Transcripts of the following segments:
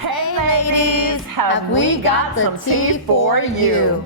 Hey ladies, have we got the tea for you?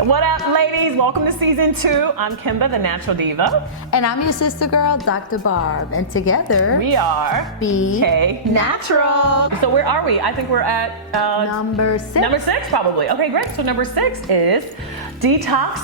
What up, ladies? Welcome to season 2. I'm Kimba, the natural diva. And I'm your sister girl, Dr. Barb. And together, we are Be Natural. So where are we? I think we're at number 6. Number 6, probably. Okay, great. So number 6 is detox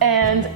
and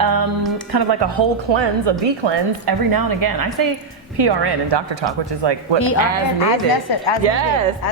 kind of like a whole cleanse, a B cleanse every now and again. I say PRN in doctor talk, which is like what PRN, as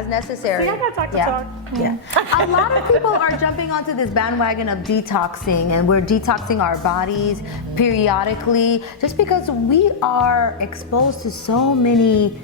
necessary. See, I got doctor talk. Yeah. A lot of people are jumping onto this bandwagon of detoxing, and we're detoxing our bodies periodically just because we are exposed to so many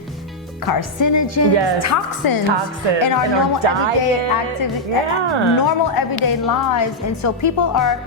carcinogens, toxins in our normal everyday activity, normal everyday lives, and so people are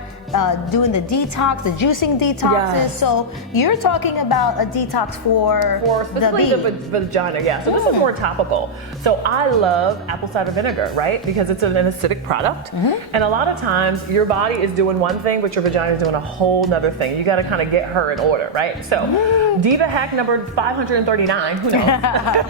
doing the detox, the juicing detoxes. Yes. So you're talking about a detox for specifically the vagina. Yeah. So this is more topical. So I love apple cider vinegar, right? Because it's an acidic product, and a lot of times your body is doing one thing, but your vagina is doing a whole nother thing. You got to kind of get her in order, right? So Diva hack number 539. Who knows?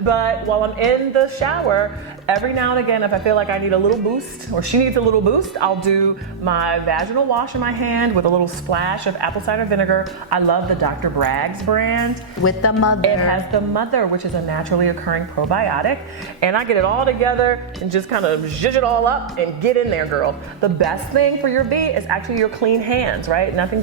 But while I'm in the shower, every now and again, if I feel like I need a little boost or she needs a little boost, I'll do my vaginal wash in my hand with a little splash of apple cider vinegar. I love the Dr. Bragg's brand. With the mother. It has the mother, which is a naturally occurring probiotic. And I get it all together and just kind of zhuzh it all up and get in there, girl. The best thing for your B is actually your clean hands, right? Nothing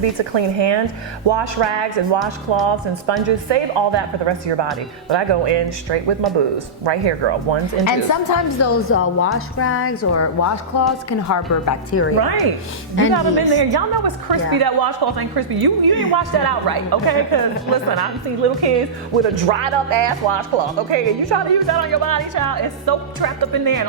beats a clean hand. Wash rags and washcloths and sponges. Save all that for the rest of your body. But I go in straight with my booze. Right here, girl. Ones and twos. And sometimes those wash rags or washcloths can harbor bacteria. Right. You got them in there. Y'all know it's crispy. That washcloth ain't crispy. You didn't wash that out right, okay? Because listen, I've seen little kids with a dried up ass washcloth, okay? And you try to use that on your body, child, it's soap trapped up in there and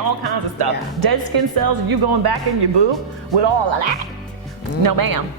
all kinds of stuff. Dead skin cells, and you going back in your boob with all of that. No, ma'am.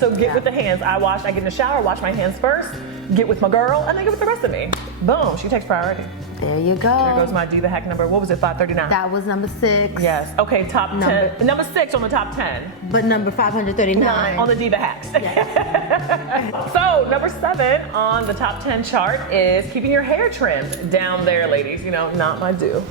So get with the hands. I get in the shower, wash my hands first, get with my girl, and then get with the rest of me. Boom, she takes priority. There you go. There goes my Diva hack number. What was it, 539? That was number 6. Yes. Okay, top 10. Number 6 on the top 10. But number 539. On the Diva hacks. Yes. So, number 7 on the top 10 chart is keeping your hair trimmed down there, ladies. You know, not my do.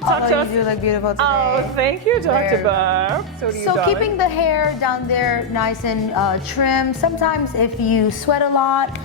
Talk to us. You look beautiful today. Oh, thank you, Dr. Barb. So keeping the hair down there nice and trim. Sometimes if you sweat a lot,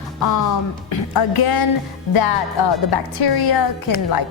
again, that the bacteria can like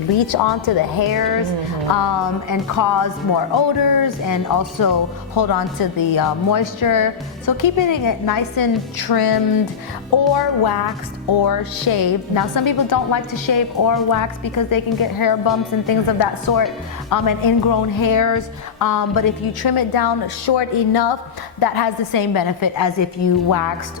reach onto the hairs and cause more odors and also hold on to the moisture. So keeping it nice and trimmed or waxed or shaved. Now some people don't like to shave or wax because they can get hair bumps and things of that sort and ingrown hairs. But if you trim it down short enough, that has the same benefit as if you waxed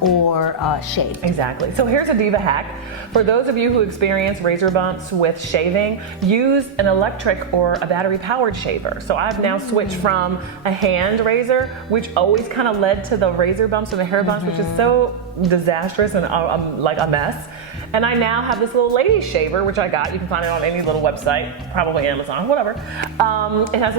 or shaved. Exactly. So here's a Diva hack. For those of you who experience razor bumps with shaving, use an electric or a battery powered shaver. So I've now switched from a hand razor, which always kind of led to the razor bumps and the hair bumps, which is so disastrous and like a mess. And I now have this little lady shaver, which I got. You can find it on any little website, probably Amazon, whatever. It has a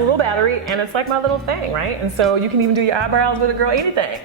little battery, and it's like my little thing, right? And so you can even do your eyebrows with it, girl, anything.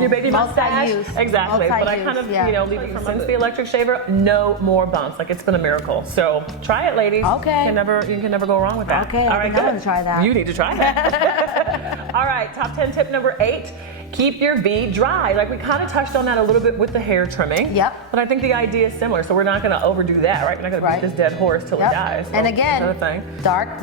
Your baby mustache. Exactly. But I kind of, leave it since the electric shaver, no more bumps. Like, it's been a miracle. So try it, ladies. Okay. You can never go wrong with that. Okay. All right, I'm gonna try that. You need to try that. All right, top 10 tip number 8. Keep your V dry. Like, we kind of touched on that a little bit with the hair trimming. Yep. But I think the idea is similar, so we're not going to overdo that, right? We're not going to beat this dead horse till it dies. So and again, dark,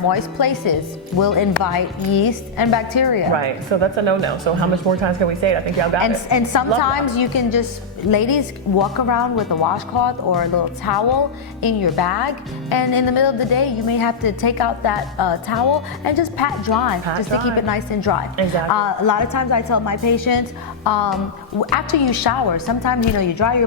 moist places will invite yeast and bacteria. Right, so that's a no-no. So how much more times can we say it? I think y'all got it. And sometimes you can just, ladies, walk around with a washcloth or a little towel in your bag, and in the middle of the day, you may have to take out that towel and just pat dry, to keep it nice and dry. Exactly. A lot of times I tell my patients, after you shower, sometimes you dry your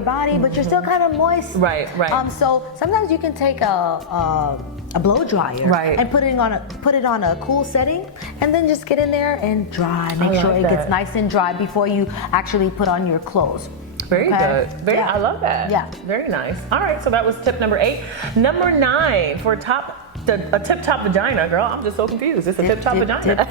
body, but you're still kind of moist. Right. So sometimes you can take a blow dryer and put it on a cool setting, and then just get in there and dry. Make sure it gets nice and dry before you actually put on your clothes. Very good. I love that. Yeah. Very nice. All right, so that was tip number 8. Number 9 for a tip-top vagina, girl. I'm just so confused. It's a tip-top vagina.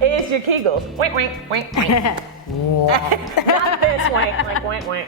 It's your KEGELS. Wink, wink, wink, wink. Not this wink, like wink, wink.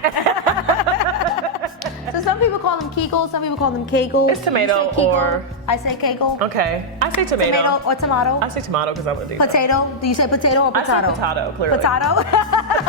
Some people call them KEGELS, some people call them KEGELs. It's tomato You say Kegel, or... I say Kegel. Okay. I say tomato. Tomato or tomato. I say tomato because I'm a diva. Potato. Do you say potato or potato? I say potato, clearly. Potato?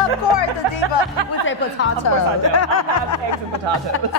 Of course, the diva would say potato. Of course I do. I have eggs and potatoes.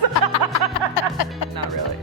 Not really.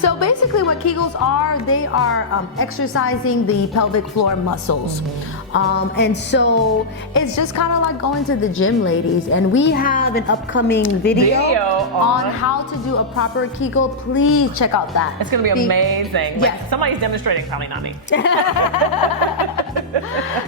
So basically what Kegels are, they are exercising the pelvic floor muscles. And so it's just kind of like going to the gym, ladies. And we have an upcoming video on how to do a proper Kegel. Please check out that. It's going to be amazing. Yes. Like, somebody's demonstrating, probably not me.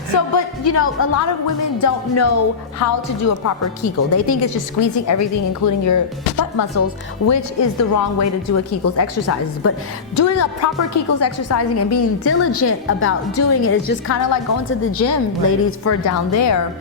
So, but you know, a lot of women don't know how to do a proper Kegel. They think it's just squeezing everything, including your butt muscles, which is the wrong way to do a Kegels exercises. But doing a proper Kegels exercising and being diligent about doing it is just kind of like going to the gym, ladies, for down there.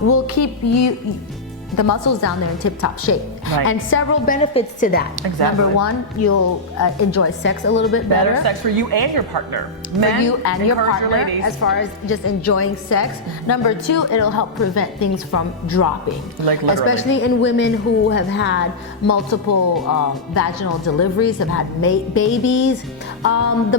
Will keep the muscles down there in tip-top shape. Right. And several benefits to that. Exactly. Number one, you'll enjoy sex a little bit better. Sex for you and your partner. For you and your encourage partner, ladies. as far as just enjoying sex. Number two, it'll help prevent things from dropping. Like literally. Especially in women who have had multiple vaginal deliveries, have had babies. The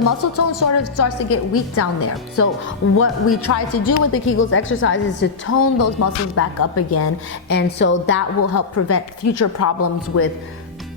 muscle tone sort of starts to get weak down there. So what we try to do with the Kegels exercise is to tone those muscles back up again. And so that will help prevent future problems with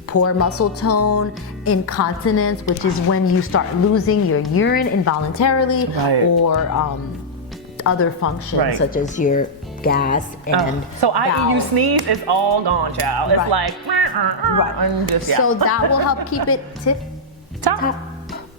poor muscle tone, incontinence, which is when you start losing your urine involuntarily, or other functions such as your gas and so I.e. you bowel. sneeze, it's all gone, child. It's like I'm just, So that will help keep it tip-top.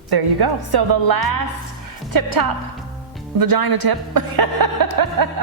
There you go. So the last tip-top vagina tip.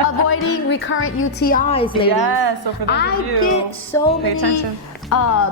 Avoiding recurrent UTI'S, ladies. Yes, so for those of you, I get so many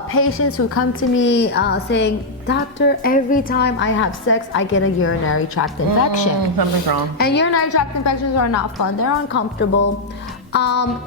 patients who come to me saying, doctor, every time I have sex, I get a urinary tract infection. Something's wrong. And urinary tract infections are not fun. They're uncomfortable.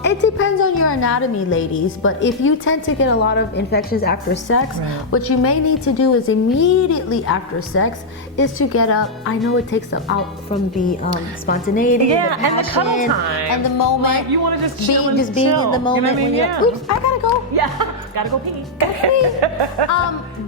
It depends on your anatomy, ladies, but if you tend to get a lot of infections after sex, what you may need to do is immediately after sex is to get up. I know it takes them out from the spontaneity, and the passion, and the cuddle time, and the moment. Like, you want to just chill being in the moment, you know what I mean? when you're like, oops, I gotta go. Yeah, gotta go pee.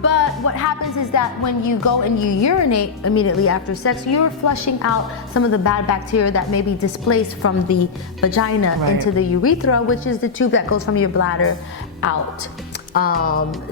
But what happens is that when you go and you urinate immediately after sex, you're flushing out some of the bad bacteria that may be displaced from the vagina into the urethra, which is the tube that goes from your bladder out.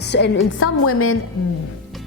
So, and in some women,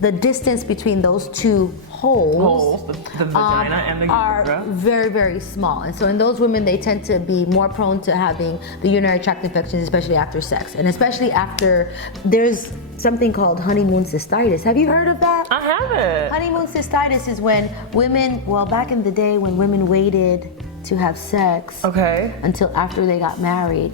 the distance between those two holes, the vagina and the urethra, are very, very small. And so in those women, they tend to be more prone to having the urinary tract infections, especially after sex. And especially after, there's something called honeymoon cystitis. Have you heard of that? I haven't. Honeymoon cystitis is when women, well, back in the day when women waited to have sex until after they got married.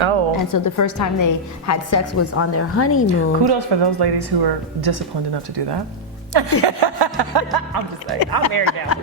And so the first time they had sex was on their honeymoon. Kudos for those ladies who are disciplined enough to do that. I'm just saying, I'm married now.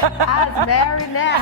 I'm married now.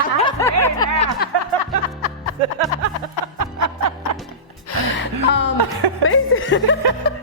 Basically,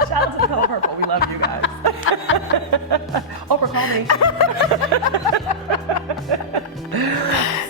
shout out to the color purple. We love you guys. Oprah, call me.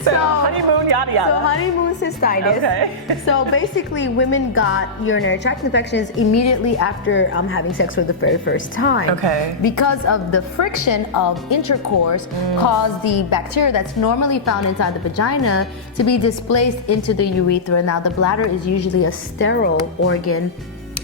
So honeymoon, yada yada. So honeymoon cystitis. So basically, women got urinary tract infections immediately after having sex for the very first time. Because of the friction of intercourse caused the bacteria that's normally found inside the vagina to be displaced into the urethra. Now the bladder is usually a sterile organ.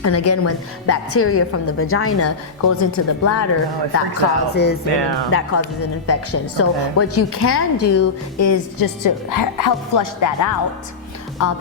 And again, when bacteria from the vagina goes into the bladder, that causes an infection. So what you can do is just to help flush that out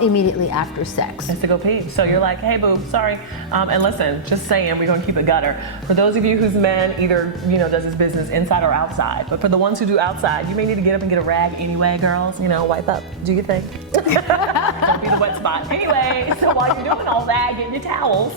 immediately after sex. It's to go pee. So you're like, hey boo, sorry. And listen, just saying, we're gonna keep it gutter. For those of you whose man either, does his business inside or outside, but for the ones who do outside, you may need to get up and get a rag anyway, girls. Wipe up, do your thing. Don't be the wet spot. Anyway, so while you're doing all that, get your towels.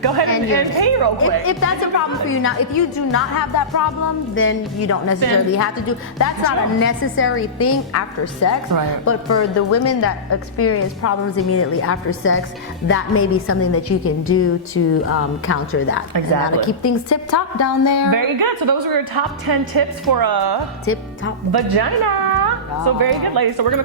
Go ahead and pee real quick. If that's a problem for you now, if you do not have that problem, then you don't necessarily have to do. That's not a necessary thing after sex. But for the women that experience problems immediately after sex, that may be something that you can do to counter that. Exactly. And to keep things tip-top down there. Very good. So those are your top 10 tips for a tip-top vagina. So very good, ladies. So we're gonna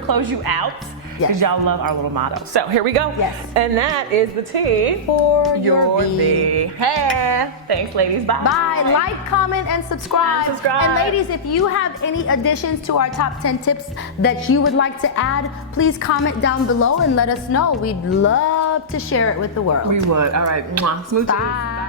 close you out. Because y'all love our little motto. So here we go. Yes. And that is the T For your V. V. Hey. Thanks, ladies. Bye. Bye. Like, comment, and subscribe. And ladies, if you have any additions to our top 10 tips that you would like to add, please comment down below and let us know. We'd love to share it with the world. We would. All right. Mwah. Smooches. Bye.